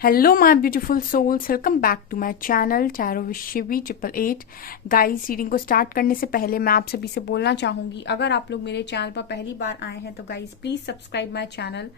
Hello my beautiful souls, welcome back to my channel tarot with Shivi 888। Guys, reading को start करने से पहले मैं आप सभी से बोलना चाहूंगी, अगर आप लोग मेरे चैनल पर पहली बार आए हैं तो guys please subscribe my channel.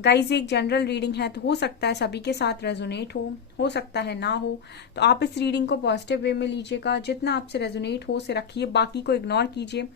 Guys, एक जनरल रीडिंग है तो हो सकता है सभी के साथ रेजोनेट हो सकता है ना हो। तो आप इस रीडिंग को पॉजिटिव वे में लीजिएगा, जितना आपसे रेजोनेट हो उसे रखिए, बाकी को इग्नोर कीजिए।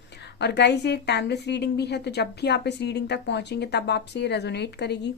और गाइस, ये एक टाइमलेस रीडिंग भी है, तो जब भी आप इस रीडिंग तक पहुंचेंगे तब आपसे ये रेजोनेट करेगी।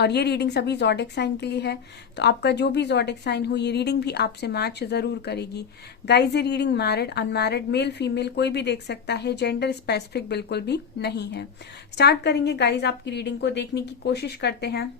और ये रीडिंग सभी ज़ोडिक साइन के लिए है, तो आपका जो भी ज़ोडिक साइन हो ये रीडिंग भी आपसे मैच ज़रूर करेगी। गाइज, ये reading married unmarried male female कोई भी देख सकता है, जेंडर स्पेसिफिक बिल्कुल भी नहीं है। स्टार्ट करेंगे गाइज, आपकी रीडिंग को देखने की कोशिश करते हैं।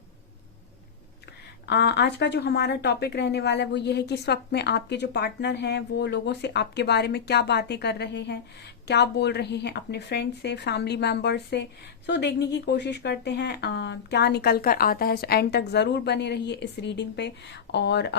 आज का जो हमारा टॉपिक रहने वाला है वो ये है कि इस वक्त में आपके जो पार्टनर हैं वो लोगों से आपके बारे में क्या बातें कर रहे हैं, क्या बोल रहे हैं अपने फ्रेंड से, फैमिली मेंबर्स से। सो देखने की कोशिश करते हैं क्या निकल कर आता है। सो एंड तक ज़रूर बने रहिए इस रीडिंग पे, और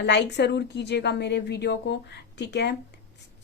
लाइक ज़रूर कीजिएगा मेरे वीडियो को, ठीक है।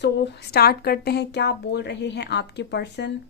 सो स्टार्ट करते हैं, क्या बोल रहे हैं आपके पर्सन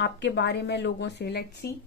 आपके बारे में लोगों से। Let's see.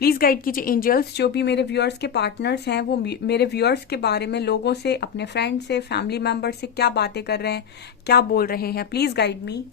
प्लीज गाइड कीजिए एंजल्स, जो भी मेरे व्यूअर्स के पार्टनर्स हैं वो मेरे व्यूअर्स के बारे में लोगों से, अपने फ्रेंड से, फैमिली मेंबर से क्या बातें कर रहे हैं, क्या बोल रहे हैं। Please guide me.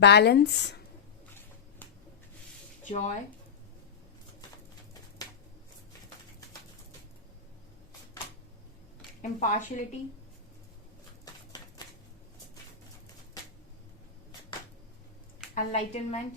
Balance, Joy, impartiality, enlightenment,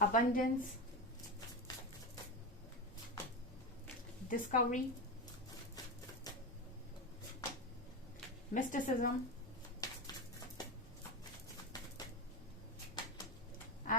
abundance, discovery, mysticism,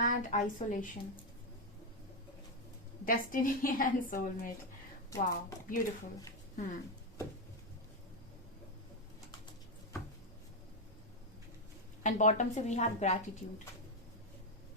and isolation. Destiny and soulmate. Wow, beautiful. And bottom se we have gratitude.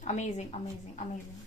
Amazing, amazing, amazing.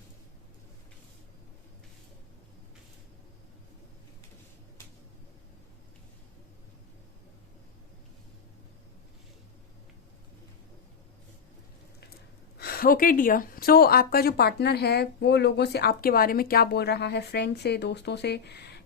Okay dear, so आपका जो पार्टनर है वो लोगों से आपके बारे में क्या बोल रहा है, फ्रेंड से, दोस्तों से,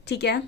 ठीक है।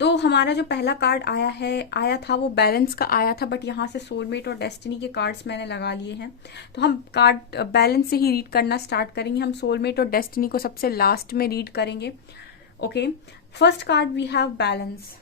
तो हमारा जो पहला कार्ड आया था वो बैलेंस का आया था, बट यहाँ से सोलमेट और डेस्टिनी के कार्ड्स मैंने लगा लिए हैं, तो हम कार्ड बैलेंस से ही रीड करना स्टार्ट करेंगे। हम सोलमेट और डेस्टिनी को सबसे लास्ट में रीड करेंगे। Okay, first card we have balance.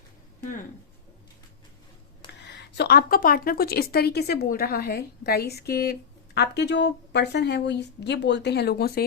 So आपका पार्टनर कुछ इस तरीके से बोल रहा है गाइस के आपके जो पर्सन है वो ये बोलते हैं लोगों से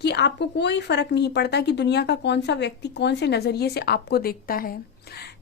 कि आपको कोई फर्क नहीं पड़ता कि दुनिया का कौन सा व्यक्ति कौन से नजरिए से आपको देखता है,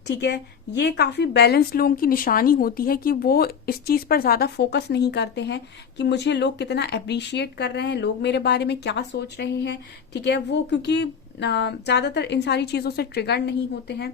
ठीक है। ये काफी बैलेंस लोगों की निशानी होती है कि वो इस चीज पर ज्यादा फोकस नहीं करते हैं कि मुझे लोग कितना अप्रिशिएट कर रहे हैं, लोग मेरे बारे में क्या सोच रहे हैं, ठीक है। वो क्योंकि ज्यादातर इन सारी चीजों से ट्रिगर नहीं होते हैं।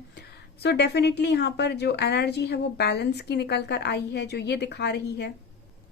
सो डेफिनेटली यहाँ पर जो एनर्जी है वो बैलेंस की निकल कर आई है, जो ये दिखा रही है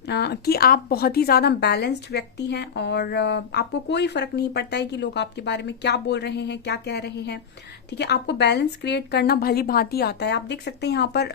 कि आप बहुत ही ज़्यादा बैलेंस्ड व्यक्ति हैं, और आपको कोई फर्क नहीं पड़ता है कि लोग आपके बारे में क्या बोल रहे हैं, क्या कह रहे हैं, ठीक है। आपको बैलेंस क्रिएट करना भली भांति आता है। आप देख सकते हैं यहाँ पर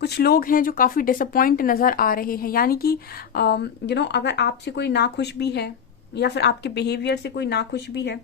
कुछ लोग हैं जो काफ़ी डिसअपॉइंट नज़र आ रहे हैं, यानी कि अगर आपसे कोई नाखुश भी है या फिर आपके बिहेवियर से कोई नाखुश भी है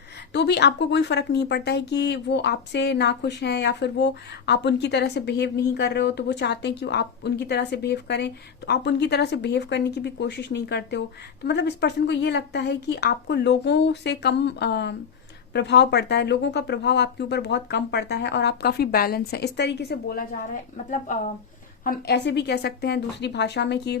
तो भी आपको कोई फर्क नहीं पड़ता है कि वो आपसे नाखुश हैं या फिर वो आप उनकी तरह से बिहेव नहीं कर रहे हो, तो वो चाहते हैं कि आप उनकी तरह से बिहेव करें, तो आप उनकी तरह से बिहेव करने की भी कोशिश नहीं करते हो। तो मतलब इस पर्सन को ये लगता है कि आपको लोगों से कम प्रभाव पड़ता है, लोगों का प्रभाव आपके ऊपर बहुत कम पड़ता है, और आप काफी बैलेंस है, इस तरीके से बोला जा रहा है। मतलब हम ऐसे भी कह सकते हैं दूसरी भाषा में कि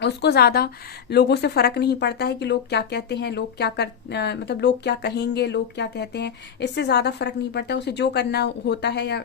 उसको ज्यादा लोगों से फर्क नहीं पड़ता है कि लोग क्या कहते हैं, लोग क्या मतलब लोग क्या कहेंगे, लोग क्या कहते हैं, इससे ज्यादा फर्क नहीं पड़ता। उसे जो करना होता है या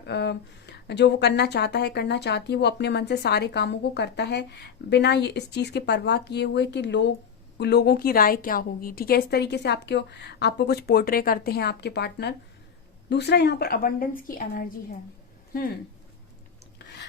जो वो करना चाहता है, करना चाहती है, वो अपने मन से सारे कामों को करता है बिना ये इस चीज के परवाह किए हुए कि लोगों की राय क्या होगी। ठीक है, इस तरीके से आपको कुछ पोर्ट्रे करते हैं आपके पार्टनर। दूसरा यहाँ पर अबंडेंस की एनर्जी है।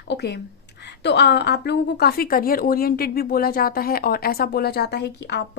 ओके, तो आप लोगों को काफी करियर ओरिएंटेड भी बोला जाता है, और ऐसा बोला जाता है कि आप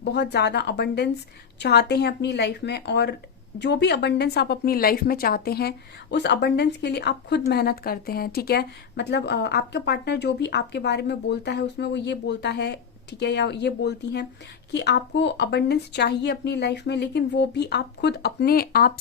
बहुत ज्यादा अबंडेंस चाहते हैं अपनी लाइफ में, और जो भी अबंडेंस आप अपनी लाइफ में चाहते हैं उस अबंडेंस के लिए आप खुद मेहनत करते हैं। ठीक है, मतलब आपका पार्टनर जो भी आपके बारे में बोलता है उसमें वो ये बोलता है, ठीक है, या ये बोलती हैं कि आपको अबंडेंस चाहिए अपनी लाइफ में, लेकिन वो भी आप खुद अपने आप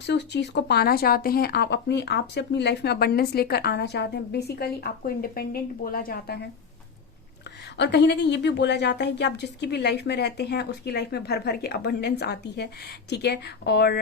से उस चीज को पाना चाहते हैं। आप अपने आप से अपनी लाइफ में अबंडेंस लेकर आना चाहते हैं। बेसिकली आपको इंडिपेंडेंट बोला जाता है, और कहीं ना कहीं ये भी बोला जाता है कि आप जिसकी भी लाइफ में रहते हैं उसकी लाइफ में भर भर के अबंडेंस आती है। ठीक है, और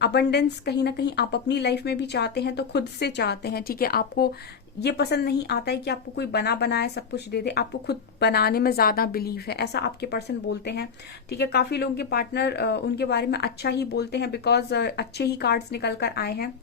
अबंडेंस कहीं ना कहीं आप अपनी लाइफ में भी चाहते हैं तो खुद से चाहते हैं। ठीक है, आपको ये पसंद नहीं आता है कि आपको कोई बना बनाए सब कुछ दे दे, आपको खुद बनाने में ज्यादा बिलीव है, ऐसा आपके पर्सन बोलते हैं। ठीक है, काफी लोगों के पार्टनर उनके बारे में अच्छा ही बोलते हैं, बिकॉज अच्छे ही कार्ड्स निकल कर आए हैं।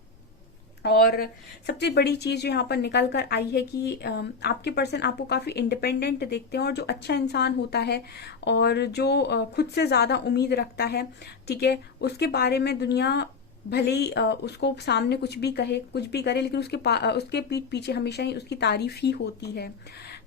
और सबसे बड़ी चीज जो यहाँ पर निकल कर आई है कि आपके पर्सन आपको काफी इंडिपेंडेंट देखते हैं, और जो अच्छा इंसान होता है और जो खुद से ज्यादा उम्मीद रखता है, ठीक है, उसके बारे में दुनिया भले ही उसको सामने कुछ भी कहे, कुछ भी करे, लेकिन उसके पीठ पीछे हमेशा ही उसकी तारीफ ही होती है।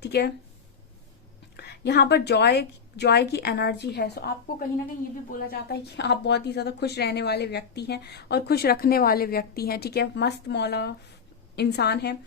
ठीक है, यहाँ पर जॉय की एनर्जी है। सो आपको कहीं ना कहीं ये भी बोला जाता है कि आप बहुत ही ज्यादा खुश रहने वाले व्यक्ति हैं और खुश रखने वाले व्यक्ति हैं। ठीक है, मस्त मौला इंसान है,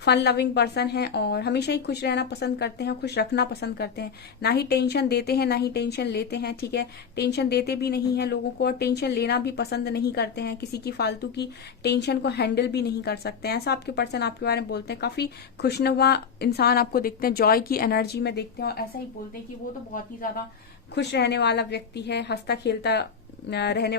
फन लविंग पर्सन है, और हमेशा ही खुश रहना पसंद करते हैं, खुश रखना पसंद करते हैं। ना ही टेंशन देते हैं, ना ही टेंशन लेते हैं। ठीक है, टेंशन देते भी नहीं है लोगों को, और टेंशन लेना भी पसंद नहीं करते हैं। किसी की फालतू की टेंशन को हैंडल भी नहीं कर सकते हैं। ऐसा आपके पर्सन आपके बारे में बोलते हैं। काफी खुशनुमा इंसान आपको देखते हैं, जॉय की एनर्जी में देखते हैं, और ऐसा ही बोलते हैं कि वो तो बहुत ही ज्यादा खुश रहने वाला व्यक्ति है, हंसता खेलता रहने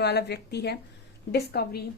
वाला व्यक्ति है। डिस्कवरी,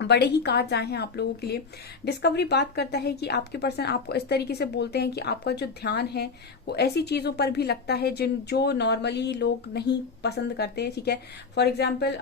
बड़े ही कार्ड्स आए हैं आप लोगों के लिए। डिस्कवरी बात करता है कि आपके पर्सन आपको इस तरीके से बोलते हैं कि आपका जो ध्यान है वो ऐसी चीजों पर भी लगता है जो नॉर्मली लोग नहीं पसंद करते। ठीक है, फॉर एग्जाम्पल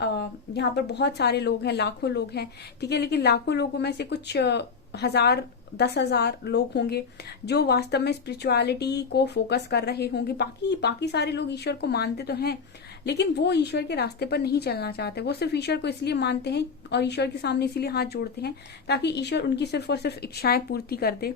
यहाँ पर बहुत सारे लोग हैं, लाखों लोग हैं, ठीक है, लेकिन लाखों लोगों में से कुछ 1000 लोग होंगे जो वास्तव में स्पिरिचुअलिटी को फोकस कर रहे होंगे। बाकी सारे लोग ईश्वर को मानते तो हैं, लेकिन वो ईश्वर के रास्ते पर नहीं चलना चाहते। वो सिर्फ ईश्वर को इसलिए मानते हैं और ईश्वर के सामने इसीलिए हाथ जोड़ते हैं ताकि ईश्वर उनकी सिर्फ और सिर्फ इच्छाएं पूर्ति कर दे,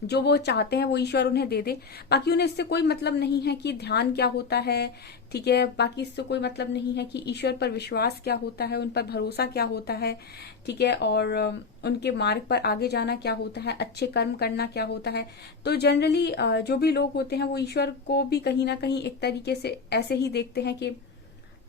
जो वो चाहते हैं वो ईश्वर उन्हें दे दे। बाकी उन्हें इससे कोई मतलब नहीं है कि ध्यान क्या होता है। ठीक है, बाकी इससे कोई मतलब नहीं है कि ईश्वर पर विश्वास क्या होता है, उन पर भरोसा क्या होता है। ठीक है, और उनके मार्ग पर आगे जाना क्या होता है, अच्छे कर्म करना क्या होता है। तो जनरली जो भी लोग होते हैं वो ईश्वर को भी कहीं ना कहीं एक तरीके से ऐसे ही देखते हैं कि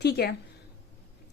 ठीक है,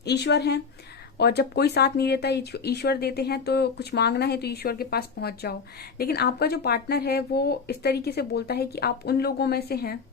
ईश्वर है, और जब कोई साथ नहीं देता, ईश्वर देते हैं, तो कुछ मांगना है तो ईश्वर के पास पहुंच जाओ। लेकिन आपका जो पार्टनर है वो इस तरीके से बोलता है कि आप उन लोगों में से हैं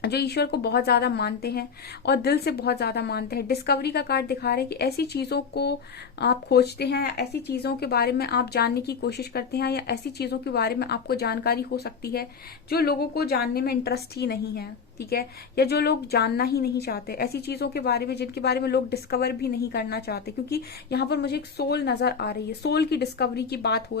जो ईश्वर को बहुत ज्यादा मानते हैं और दिल से बहुत ज्यादा मानते हैं। डिस्कवरी का कार्ड दिखा रहे हैं कि ऐसी चीजों को आप खोजते हैं, ऐसी चीजों के बारे में आप जानने की कोशिश करते हैं, या ऐसी चीजों के बारे में आपको जानकारी हो सकती है जो लोगों को जानने में इंटरेस्ट ही नहीं है। ठीक है, या जो लोग जानना ही नहीं चाहते, ऐसी चीजों के बारे में जिनके बारे में लोग डिस्कवर भी नहीं करना चाहते। क्योंकि यहाँ पर मुझे एक सोल नजर आ रही है, सोल की डिस्कवरी की बात हो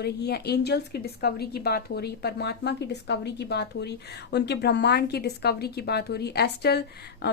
रही है, एंजल्स की डिस्कवरी की बात हो रही है, परमात्मा की डिस्कवरी की बात हो रही, उनके ब्रह्मांड की डिस्कवरी की बात हो रही, एस्ट्रल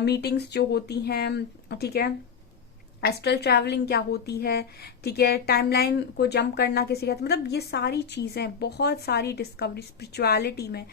मीटिंग्स जो होती हैं। ठीक है, एस्ट्रल ट्रैवलिंग क्या होती है। ठीक है, टाइमलाइन को जंप करना किसी का, मतलब ये सारी चीजें, बहुत सारी डिस्कवरी स्पिरिचुअलिटी में।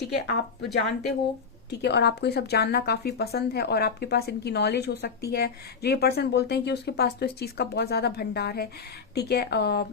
ठीक है, आप जानते हो, ठीक है, और आपको ये सब जानना काफी पसंद है और आपके पास इनकी नॉलेज हो सकती है। जो ये पर्सन बोलते हैं कि उसके पास तो इस चीज का बहुत ज्यादा भंडार है। ठीक है,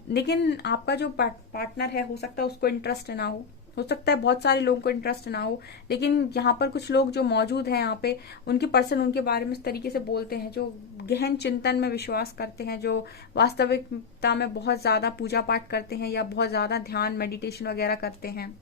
लेकिन आपका जो पार्टनर है हो सकता है उसको इंटरेस्ट ना हो सकता है बहुत सारे लोगों को इंटरेस्ट ना हो, लेकिन यहाँ पर कुछ लोग जो मौजूद हैं यहाँ पे, उनके पर्सन उनके बारे में इस तरीके से बोलते हैं जो गहन चिंतन में विश्वास करते हैं, जो वास्तविकता में बहुत ज्यादा पूजा पाठ करते हैं या बहुत ज्यादा ध्यान मेडिटेशन वगैरह करते हैं।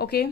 ओके,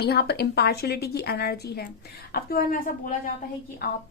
यहाँ पर इम्पार्शियलिटी की एनर्जी है। आपके बारे में ऐसा बोला जाता है कि आप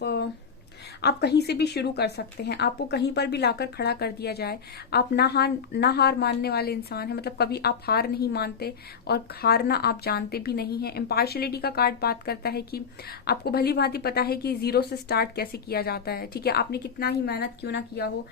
आप कहीं से भी शुरू कर सकते हैं, आपको कहीं पर भी लाकर खड़ा कर दिया जाए। आप ना हार मानने वाले इंसान हैं, मतलब कभी आप हार नहीं मानते और हारना आप जानते भी नहीं है। इम्पार्शलिटी का कार्ड बात करता है कि आपको भली भांति पता है कि जीरो से स्टार्ट कैसे किया जाता है, ठीक है। आपने कितना ही मेहनत क्यों ना किया हो,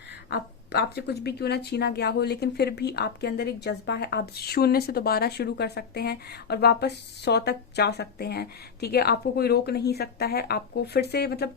आपसे कुछ भी क्यों ना छीना गया हो, लेकिन फिर भी आपके अंदर एक जज्बा है, आप शून्य से दोबारा शुरू कर सकते हैं और वापस 100 तक जा सकते हैं, ठीक है। आपको कोई रोक नहीं सकता है, आपको फिर से मतलब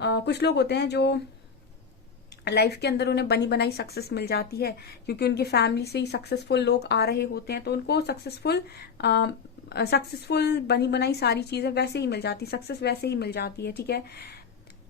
कुछ लोग होते हैं जो लाइफ के अंदर उन्हें बनी बनाई सक्सेस मिल जाती है, क्योंकि उनकी फैमिली से ही सक्सेसफुल लोग आ रहे होते हैं, तो उनको सक्सेसफुल बनी बनाई सारी चीजें वैसे ही मिल जाती, सक्सेस वैसे ही मिल जाती है, ठीक है।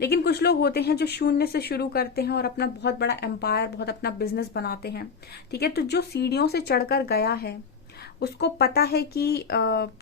लेकिन कुछ लोग होते हैं जो शून्य से शुरू करते हैं और अपना बहुत बड़ा एम्पायर, बहुत अपना बिजनेस बनाते हैं, ठीक है। तो जो सीढ़ियों से चढ़कर गया है उसको पता है कि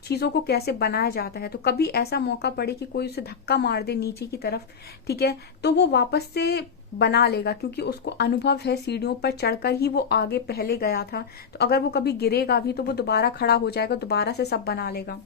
चीजों को कैसे बनाया जाता है, तो कभी ऐसा मौका पड़े कि कोई उसे धक्का मार दे नीचे की तरफ, ठीक है, तो वो वापस से बना लेगा, क्योंकि उसको अनुभव है, सीढ़ियों पर चढ़कर ही वो आगे पहले गया था। तो अगर वो कभी गिरेगा भी तो वो दोबारा खड़ा हो जाएगा, दोबारा से सब बना लेगा।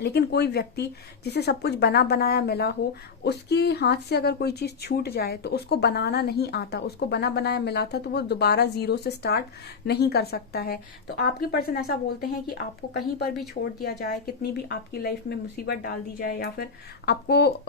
लेकिन कोई व्यक्ति जिसे सब कुछ बना बनाया मिला हो, उसके हाथ से अगर कोई चीज छूट जाए तो उसको बनाना नहीं आता, उसको बना बनाया मिला था तो वो दोबारा जीरो से स्टार्ट नहीं कर सकता है। तो आपके पर्सन ऐसा बोलते हैं कि आपको कहीं पर भी छोड़ दिया जाए, कितनी भी आपकी लाइफ में मुसीबत डाल दी जाए, या फिर आपको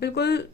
बिल्कुल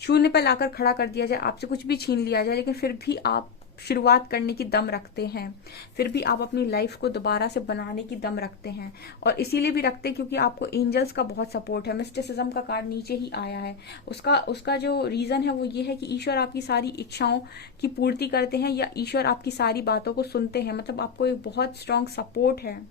शून्य पर लाकर खड़ा कर दिया जाए, आपसे कुछ भी छीन लिया जाए, लेकिन फिर भी आप शुरुआत करने की दम रखते हैं, फिर भी आप अपनी लाइफ को दोबारा से बनाने की दम रखते हैं। और इसीलिए भी रखते हैं क्योंकि आपको एंजल्स का बहुत सपोर्ट है। मिस्टिसिज्म का कार्ड नीचे ही आया है, उसका जो रीजन है वो ये है कि ईश्वर आपकी सारी इच्छाओं की पूर्ति करते हैं, या ईश्वर आपकी सारी बातों को सुनते हैं, मतलब आपको एक बहुत स्ट्रांग सपोर्ट है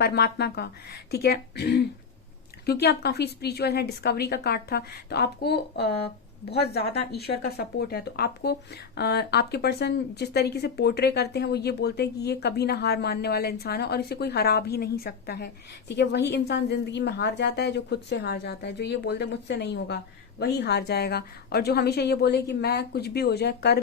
परमात्मा का, ठीक है। क्योंकि आप काफी स्पिरिचुअल हैं, डिस्कवरी का कार्ड था, तो आपको बहुत ज्यादा ईश्वर का सपोर्ट है। तो आपको आपके पर्सन जिस तरीके से पोर्ट्रे करते हैं वो ये बोलते हैं कि ये कभी ना हार मानने वाला इंसान है और इसे कोई हरा भी नहीं सकता है, ठीक है। वही इंसान जिंदगी में हार जाता है जो खुद से हार जाता है, जो ये बोलते मुझसे नहीं होगा वही हार जाएगा, और जो हमेशा ये बोले कि मैं कुछ भी हो जाए कर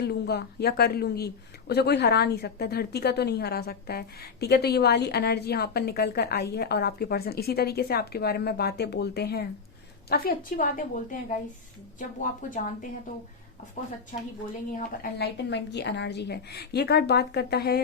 लूंगा या कर लूंगी, उसे कोई हरा नहीं सकता, धरती का तो नहीं हरा सकता है, ठीक है। तो ये वाली एनर्जी यहाँ पर निकल कर आई है और आपके पर्सन इसी तरीके से आपके बारे में बातें बोलते हैं, काफी अच्छी बातें बोलते हैं गाइस। जब वो आपको जानते हैं तो ऑफकोर्स अच्छा ही बोलेंगे। यहाँ पर एनलाइटनमेंट की एनर्जी है, ये कार्ड बात करता है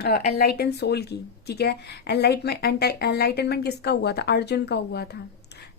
एनलाइटन सोल की, ठीक है। एनलाइटनमेंट किसका हुआ था? अर्जुन का हुआ था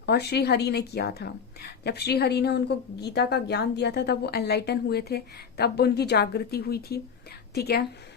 और श्री हरि ने किया था। जब श्री हरि ने उनको गीता का ज्ञान दिया था तब वो एनलाइटन हुए थे, तब उनकी जागृति हुई थी, ठीक है।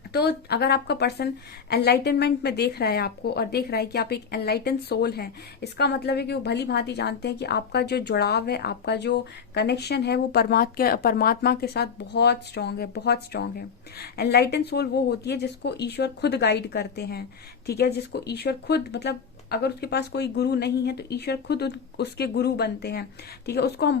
तो अगर आपका पर्सन एनलाइटनमेंट में देख रहा है आपको और देख रहा है कि आप एक एनलाइटन सोल हैं, इसका मतलब है कि वो भली भांति जानते हैं कि आपका जो जुड़ाव है, आपका जो कनेक्शन है वो परमात्मा के साथ बहुत स्ट्रांग है, बहुत स्ट्रांग है। एनलाइटन सोल वो होती है जिसको ईश्वर खुद गाइड करते हैं, ठीक है, जिसको ईश्वर खुद, मतलब अगर उसके पास कोई गुरु नहीं है तो ईश्वर खुद उसके गुरु बनते हैं, ठीक है। उसको हम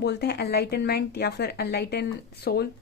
बोलते हैं एनलाइटनमेंट या फिर एनलाइटन सोल।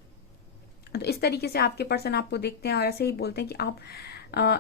तो इस तरीके से आपके पर्सन आपको देखते हैं और ऐसे ही बोलते हैं कि आप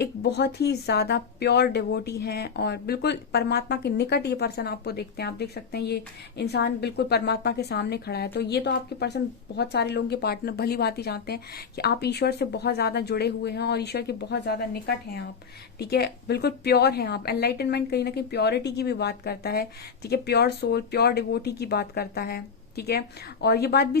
एक बहुत ही ज्यादा प्योर डिवोटी हैं और बिल्कुल परमात्मा के निकट ये पर्सन आपको देखते हैं। आप देख सकते हैं ये इंसान बिल्कुल परमात्मा के सामने खड़ा है। तो ये तो आपके पर्सन बहुत सारे लोगों के पार्टनर भली बात ही जानते हैं कि आप ईश्वर से बहुत ज्यादा जुड़े हुए हैं और ईश्वर के बहुत ज्यादा निकट हैं आप, ठीक है, बिल्कुल प्योर हैं आप। एनलाइटनमेंट कहीं ना कहीं प्योरिटी की भी बात करता है, ठीक है, प्योर सोल, प्योर डिवोटी की बात करता है, ठीक है। और ये बात भी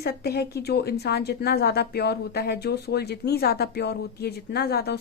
सत्य है कि जो इंसान जितना ज्यादा प्योर होता है, जो सोल जितनी ज्यादा प्योर होती है, जितना ज्यादा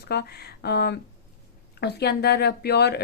उसके अंदर प्योर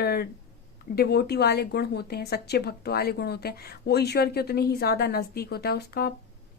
डिवोटी वाले गुण होते हैं, सच्चे भक्त वाले गुण होते हैं, वो ईश्वर के उतने ही ज्यादा नजदीक होता है। उसका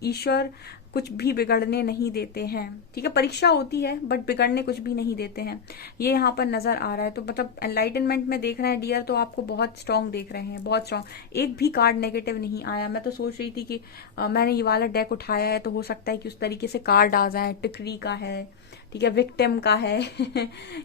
ईश्वर कुछ भी बिगड़ने नहीं देते हैं, ठीक है। परीक्षा होती है बट बिगड़ने कुछ भी नहीं देते हैं, ये यहाँ पर नजर आ रहा है। तो मतलब एनलाइटनमेंट में देख रहे हैं डियर, तो आपको बहुत स्ट्रांग देख रहे हैं, बहुत स्ट्रांग। एक भी कार्ड नेगेटिव नहीं आया। मैं तो सोच रही थी कि मैंने ये वाला डेक उठाया है तो हो सकता है कि उस तरीके से कार्ड आ जाए, टिकरी का है, ठीक है, विक्टिम का है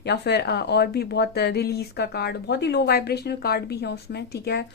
या फिर और भी बहुत रिलीज का कार्ड, बहुत ही लो वाइब्रेशनल कार्ड भी है उसमें, ठीक है,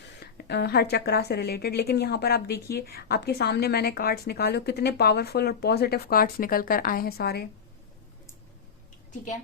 हर चक्रा से रिलेटेड। लेकिन यहाँ पर आप देखिए, आपके सामने मैंने कार्ड्स निकालो, कितने पावरफुल और पॉजिटिव कार्ड्स निकल कर आए हैं सारे, ठीक है।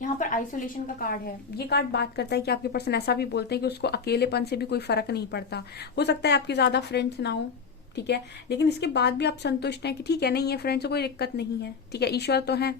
यहाँ पर आइसोलेशन का कार्ड है। ये कार्ड बात करता है कि आपके पर्सन ऐसा भी बोलते हैं कि उसको अकेलेपन से भी कोई फर्क नहीं पड़ता। हो सकता है आपके ज्यादा फ्रेंड्स ना हो, ठीक है, लेकिन इसके बाद भी आप संतुष्ट हैं कि ठीक है, नहीं है फ्रेंड्स, कोई दिक्कत नहीं है, ठीक है, ईश्वर तो है।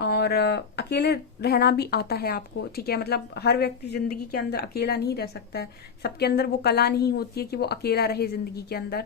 और अकेले रहना भी आता है आपको, ठीक है, मतलब हर व्यक्ति जिंदगी के अंदर अकेला नहीं रह सकता है, सबके अंदर वो कला नहीं होती है कि वो अकेला रहे जिंदगी के अंदर,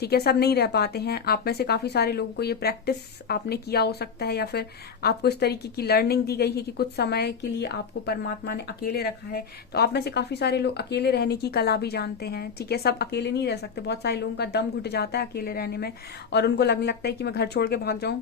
ठीक है, सब नहीं रह पाते हैं। आप में से काफी सारे लोगों को ये प्रैक्टिस आपने किया हो सकता है, या फिर आपको इस तरीके की लर्निंग दी गई है कि कुछ समय के लिए आपको परमात्मा ने अकेले रखा है। तो आप में से काफी सारे लोग अकेले रहने की कला भी जानते हैं, ठीक है, सब अकेले नहीं रह सकते, बहुत सारे लोगों का दम घुट जाता है अकेले रहने में, और उनको लगने लगता है कि मैं घर छोड़ के भाग जाऊं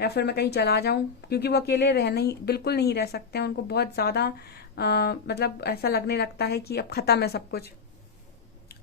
या फिर मैं कहीं चला जाऊं, क्योंकि वो अकेले रहना ही बिल्कुल नहीं रह सकते हैं, उनको बहुत ज्यादा मतलब ऐसा लगने लगता है कि अब खत्म है सब कुछ।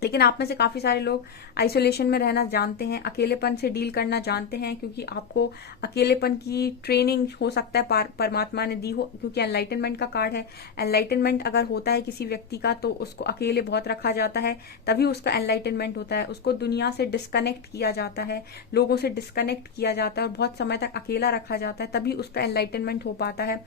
लेकिन आप में से काफी सारे लोग आइसोलेशन में रहना जानते हैं, अकेलेपन से डील करना जानते हैं, क्योंकि आपको अकेलेपन की ट्रेनिंग हो सकता है परमात्मा ने दी हो, क्योंकि एनलाइटनमेंट का कार्ड है। एनलाइटनमेंट अगर होता है किसी व्यक्ति का तो उसको अकेले बहुत रखा जाता है, तभी उसका एनलाइटनमेंट होता है, उसको दुनिया से डिस्कनेक्ट किया जाता है, लोगों से डिस्कनेक्ट किया जाता है और बहुत समय तक अकेला रखा जाता है, तभी उसका एनलाइटनमेंट हो पाता है।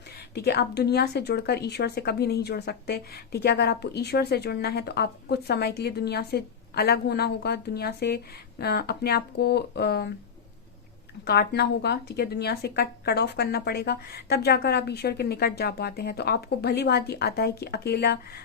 ठीक है, आप दुनिया से जुड़कर ईश्वर से कभी नहीं जुड़ सकते। ठीक है, अगर आपको ईश्वर से जुड़ना है तो आप कुछ समय के लिए दुनिया से अलग होना होगा, दुनिया से अपने आप को काटना होगा, ठीक है, दुनिया से कट ऑफ करना पड़ेगा, तब जाकर आप ईश्वर के निकट जा पाते हैं। तो आपको भली भांति आता है कि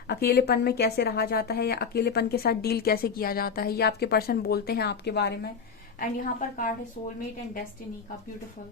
अकेलेपन में कैसे रहा जाता है या अकेलेपन के साथ डील कैसे किया जाता है, ये आपके पर्सन बोलते हैं आपके बारे में। एंड यहाँ पर कार्ड है सोलमेट एंड डेस्टिनी का, ब्यूटीफुल।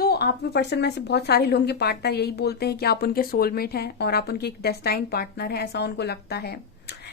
आपके पर्सन में से बहुत सारे लोगों के पार्टनर यही बोलते हैं कि आप उनके सोलमेट हैं और आप उनके एक डेस्टाइन पार्टनर हैं, ऐसा उनको लगता है।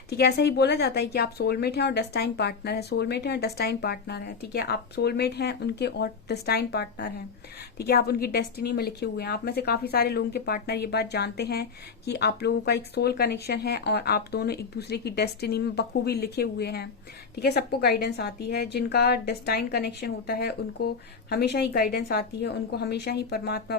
ठीक है, ऐसा ही बोला जाता है कि आप सोलमेट हैं और डेस्टाइन पार्टनर है, सोलमेट है और डेस्टाइन पार्टनर है। ठीक है, आप सोलमेट हैं उनके और डेस्टाइन पार्टनर हैं। ठीक है, आप उनकी डेस्टिनी में लिखे हुए हैं। आप में से काफी सारे लोगों के पार्टनर ये बात जानते हैं कि आप लोगों का एक सोल कनेक्शन है और आप दोनों एक दूसरे की डेस्टिनी में बखूबी लिखे हुए हैं। ठीक है, सबको गाइडेंस आती है, जिनका डेस्टाइन कनेक्शन होता है उनको हमेशा ही गाइडेंस आती है, उनको हमेशा ही परमात्मा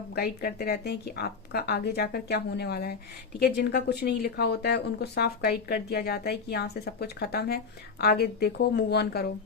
गाइड करते रहते हैं कि आपका आगे जाकर क्या होने वाला है। ठीक है, जिनका कुछ नहीं लिखा होता है उनको साफ गाइड कर दिया जाता है कि यहाँ से सब कुछ खत्म है, आगे देखो, मूव ऑन करो।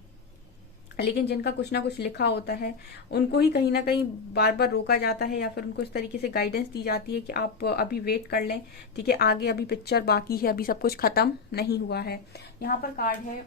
लेकिन जिनका कुछ ना कुछ लिखा होता है उनको ही कहीं ना कहीं बार बार रोका जाता है, या फिर उनको इस तरीके से गाइडेंस दी जाती है कि आप अभी वेट कर लें, ठीक है, आगे अभी पिक्चर बाकी है, अभी सब कुछ खत्म नहीं हुआ है। यहाँ पर कार्ड है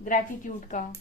ग्रैटिट्यूड का।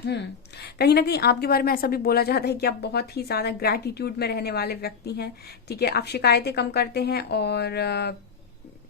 कहीं ना कहीं आपके बारे में ऐसा भी बोला जाता है कि आप बहुत ही ज्यादा ग्रैटिट्यूड में रहने वाले व्यक्ति हैं। ठीक है, आप शिकायतें कम करते हैं और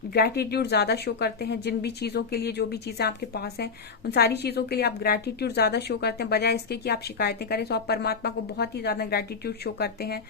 ग्रैटिट्यूड ज्यादा शो करते हैं, जिन भी चीजों के लिए, जो भी चीजें आपके पास हैं उन सारी चीजों के लिए आप ग्रैटिट्यूड ज्यादा शो करते हैं, बजाय इसके कि आप शिकायतें करें। तो आप परमात्मा को बहुत ही ज्यादा ग्रैटिट्यूड शो करते हैं।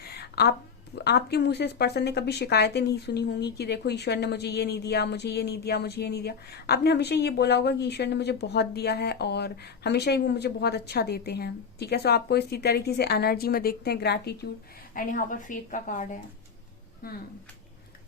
आपके मुंह से इस पर्सन ने कभी शिकायतें नहीं सुनी होंगी कि देखो ईश्वर ने मुझे ये नहीं दिया, मुझे ये नहीं दिया, मुझे ये नहीं दिया। आपने हमेशा ये बोला होगा कि ईश्वर ने मुझे बहुत दिया है और हमेशा ही वो मुझे बहुत अच्छा देते हैं। ठीक है, सो आपको इसी तरीके से एनर्जी में देखते हैं ग्रैटिट्यूड। एंड यहाँ पर फेथ का कार्ड है।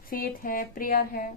फेथ है, प्रेयर है,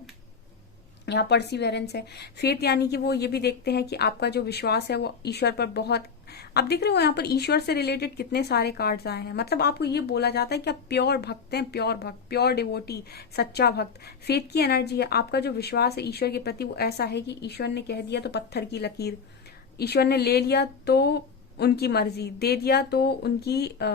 यहाँ परसिवेरेंस है। फेथ यानी कि वो ये भी देखते हैं कि आपका जो विश्वास है वो ईश्वर पर बहुत, आप देख रहे हो यहाँ पर ईश्वर से रिलेटेड कितने सारे कार्ड्स आए हैं। मतलब आपको ये बोला जाता है कि आप प्योर भक्त हैं, प्योर भक्त, प्योर डिवोटी, सच्चा भक्त। फेथ की एनर्जी है, आपका जो विश्वास है ईश्वर के प्रति वो ऐसा है कि ईश्वर ने कह दिया तो पत्थर की लकीर, ईश्वर ने ले लिया तो उनकी मर्जी, दे दिया तो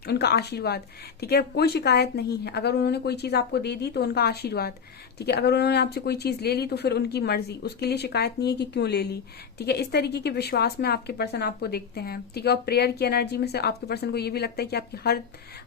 उनका आशीर्वाद। ठीक है, कोई शिकायत नहीं है। अगर उन्होंने कोई चीज आपको दे दी तो उनका आशीर्वाद। ठीक है, अगर उन्होंने आपसे कोई चीज ले ली तो फिर उनकी मर्जी, उसके लिए शिकायत नहीं है कि क्यों ले ली। ठीक है, इस तरीके के विश्वास में आपके पर्सन आपको देखते हैं। ठीक है, और प्रेयर की एनर्जी में से आपके पर्सन को ये भी लगता है कि आपकी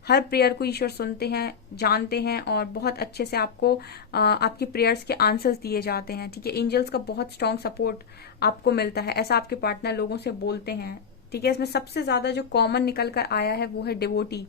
हर प्रेयर को ईश्वर सुनते हैं, जानते हैं और बहुत अच्छे से आपको आपकी प्रेयर्स के आंसर्स दिए जाते हैं। ठीक है, एंजल्स का बहुत स्ट्रॉन्ग सपोर्ट आपको मिलता है, ऐसा आपके पार्टनर लोगों से बोलते हैं। ठीक है, इसमें सबसे ज्यादा जो कॉमन निकल कर आया है वो है डिवोटी,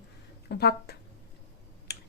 भक्त।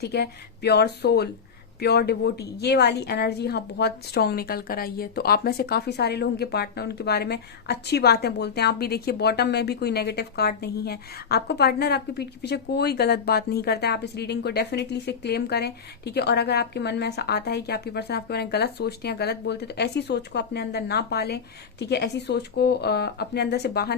ठीक है, प्योर सोल, प्योर डिवोटी, ये वाली एनर्जी यहाँ बहुत स्ट्रांग निकल कर आई है। तो आप में से काफी सारे लोगों के पार्टनर उनके बारे में अच्छी बातें बोलते हैं। आप भी देखिए बॉटम में भी कोई नेगेटिव कार्ड नहीं है। आपका पार्टनर आपके पीठ के पीछे कोई गलत बात नहीं करता है। आप इस रीडिंग को डेफिनेटली से क्लेम करें। ठीक है, और अगर आपके मन में ऐसा आता है कि आपकी पर्सन आपके बारे में गलत सोचते हैं, गलत बोलते हैं, तो ऐसी सोच को अपने अंदर ना पालें। ठीक है, ऐसी सोच को अपने अंदर से बाहर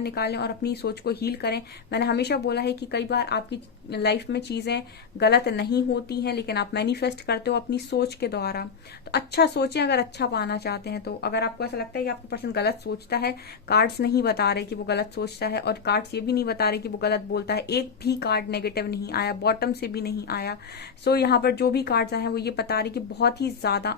निकालें और अपनी सोच को हील करें। मैंने हमेशा बोला है कि कई बार आपकी लाइफ में चीजें गलत नहीं होती हैं, लेकिन आप मैनिफेस्ट करते हो अपनी सोच के द्वारा। तो अच्छा सोचें अगर अच्छा पाना चाहते हैं तो। अगर आपको ऐसा लगता है कि आपका पर्सन गलत सोचता है, कार्ड्स नहीं बता रहे कि वो गलत सोचता है, और कार्ड्स ये भी नहीं बता रहे कि वो गलत बोलता है, एक भी कार्ड नेगेटिव नहीं आया, बॉटम से भी नहीं आया। सो यहाँ पर जो भी कार्ड्स आए हैं वो ये बता रहे कि बहुत ही ज्यादा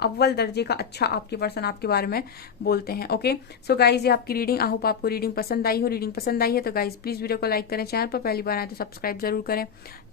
अव्वल दर्जे का अच्छा आपके पर्सन आपके बारे में बोलते हैं। ओके, सो गाइज ये आपकी रीडिंग, आई होप आपको रीडिंग पसंद आई हो। रीडिंग पसंद आई है तो गाइज प्लीज वीडियो को लाइक करें, चैनल पर पहली बार आए तो सब्सक्राइब जरूर करें।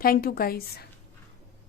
Thank you guys.